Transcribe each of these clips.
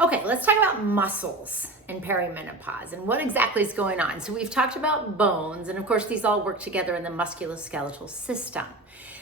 Okay, let's talk about muscles in perimenopause and what exactly is going on. So we've talked about bones, and of course these all work together in the musculoskeletal system.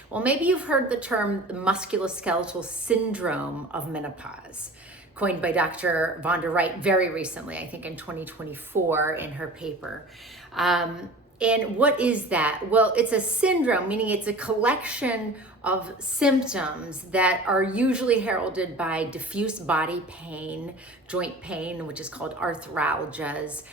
Well, maybe you've heard the term the musculoskeletal syndrome of menopause, coined by Dr. von der Wright very recently, I think in 2024 in her paper. And what is that? Well, it's a syndrome, meaning it's a collection of symptoms that are usually heralded by diffuse body pain, joint pain, which is called arthralgias,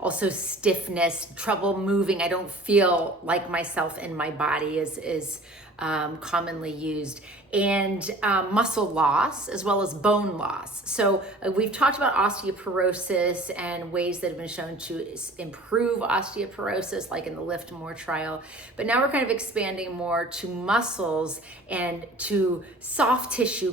also stiffness, trouble moving. I don't feel like myself in my body is commonly used, and muscle loss as well as bone loss. So we've talked about osteoporosis and ways that have been shown to improve osteoporosis, like in the Lift More trial. But now we're kind of expanding more to muscles and to soft tissue,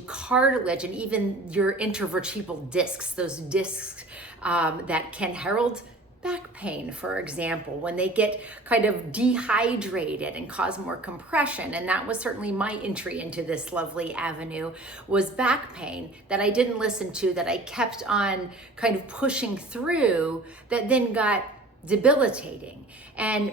cartilage, and even your intervertebral discs, those discs that can herald back pain, for example, when they get kind of dehydrated and cause more compression. And that was certainly my entry into this lovely avenue, was back pain that I didn't listen to, that I kept on kind of pushing through, that then got debilitating. And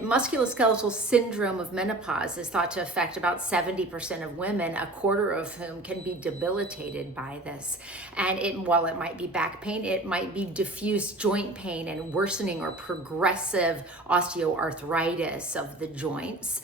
musculoskeletal syndrome of menopause is thought to affect about 70% of women, a quarter of whom can be debilitated by this. And while it might be back pain, it might be diffuse joint pain and worsening or progressive osteoarthritis of the joints.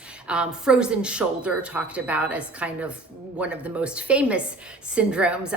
Frozen shoulder, talked about as kind of one of the most famous syndromes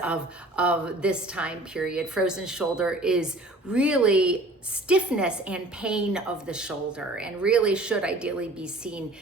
of this time period. Frozen shoulder is really stiffness and pain of the shoulder, and really should ideally be seen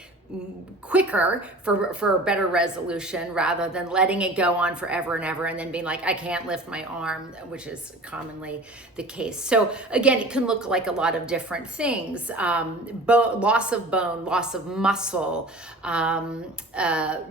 quicker for better resolution, rather than letting it go on forever and ever and then being like, I can't lift my arm, which is commonly the case. So again, it can look like a lot of different things. Loss of bone, loss of muscle,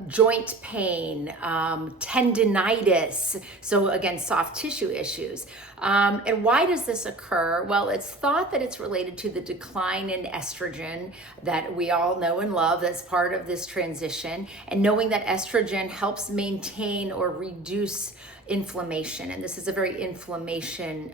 joint pain, tendinitis. So again, soft tissue issues. And why does this occur? Well, it's thought that it's related to the decline in estrogen that we all know and love as part of this transition, and knowing that estrogen helps maintain or reduce inflammation. And this is a very inflammation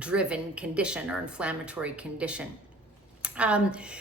driven condition, or inflammatory condition.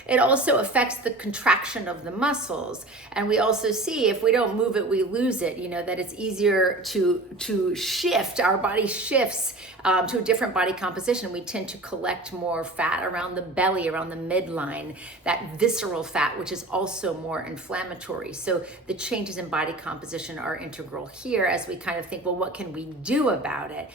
It also affects the contraction of the muscles. And we also see, if we don't move it, we lose it, that it's easier to shift. Our body shifts to a different body composition. We tend to collect more fat around the belly, around the midline, that visceral fat, which is also more inflammatory. So the changes in body composition are integral here, as we kind of think, well, what can we do about it?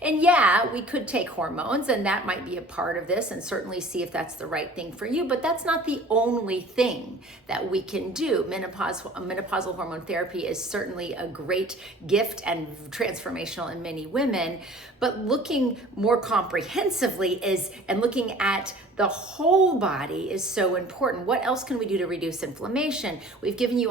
And yeah, we could take hormones, and that might be a part of this, and certainly see if that's the right thing for you, but that's not the only thing that we can do. Menopausal hormone therapy is certainly a great gift and transformational in many women, but looking more comprehensively and looking at the whole body is so important. What else can we do to reduce inflammation? We've given you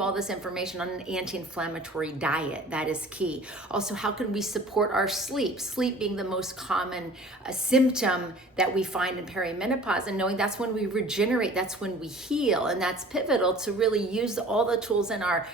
all this information on an anti-inflammatory diet. That is key. Also, how can we support our sleep? Sleep being the most common symptom that we find in perimenopause, and knowing that's when we regenerate, that's when we heal, and that's pivotal to really use all the tools in our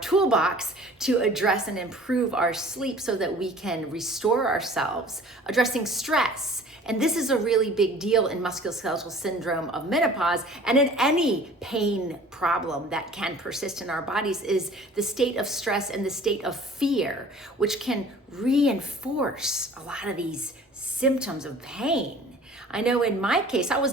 toolbox to address and improve our sleep so that we can restore ourselves, addressing stress. And this is a really big deal in musculoskeletal syndrome of menopause, and in any pain problem that can persist in our bodies, is the state of stress and the state of fear, which can reinforce a lot of these symptoms of pain. I know in my case, I was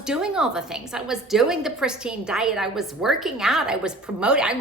doing all the things. I was doing the pristine diet. I was working out. I was promoting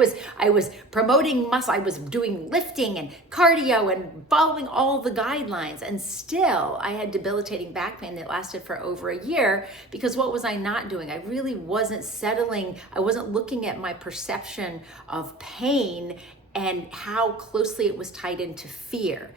muscle. I was doing lifting and cardio and following all the guidelines. And still, I had debilitating back pain that lasted for over a year, because what was I not doing? I really wasn't settling. I wasn't looking at my perception of pain and how closely it was tied into fear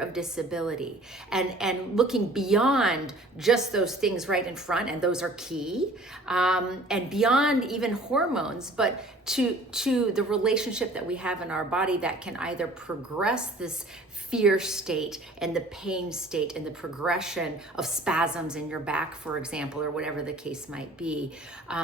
of disability, and looking beyond just those things right in front, and those are key, and beyond even hormones, but to the relationship that we have in our body that can either progress this fear state and the pain state and the progression of spasms in your back, for example, or whatever the case might be.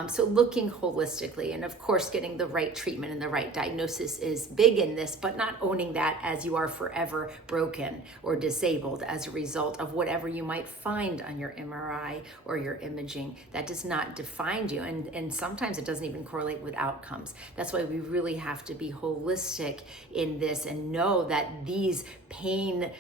So looking holistically, and of course, getting the right treatment and the right diagnosis is big in this, but not owning that as you are forever broken or disabled as a result of whatever you might find on your MRI or your imaging. That does not define you, and sometimes it doesn't even correlate with outcomes. That's why we really have to be holistic in this and know that these pain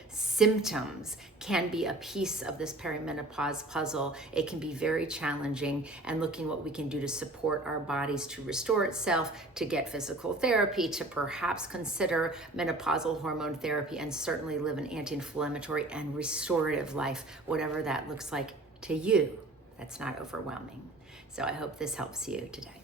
symptoms can be a piece of this perimenopause puzzle. It can be very challenging, and looking what we can do to support our bodies to restore itself, to get physical therapy, to perhaps consider menopausal hormone therapy, and certainly live an anti-inflammatory and restorative life, whatever that looks like to you. That's not overwhelming. So I hope this helps you today.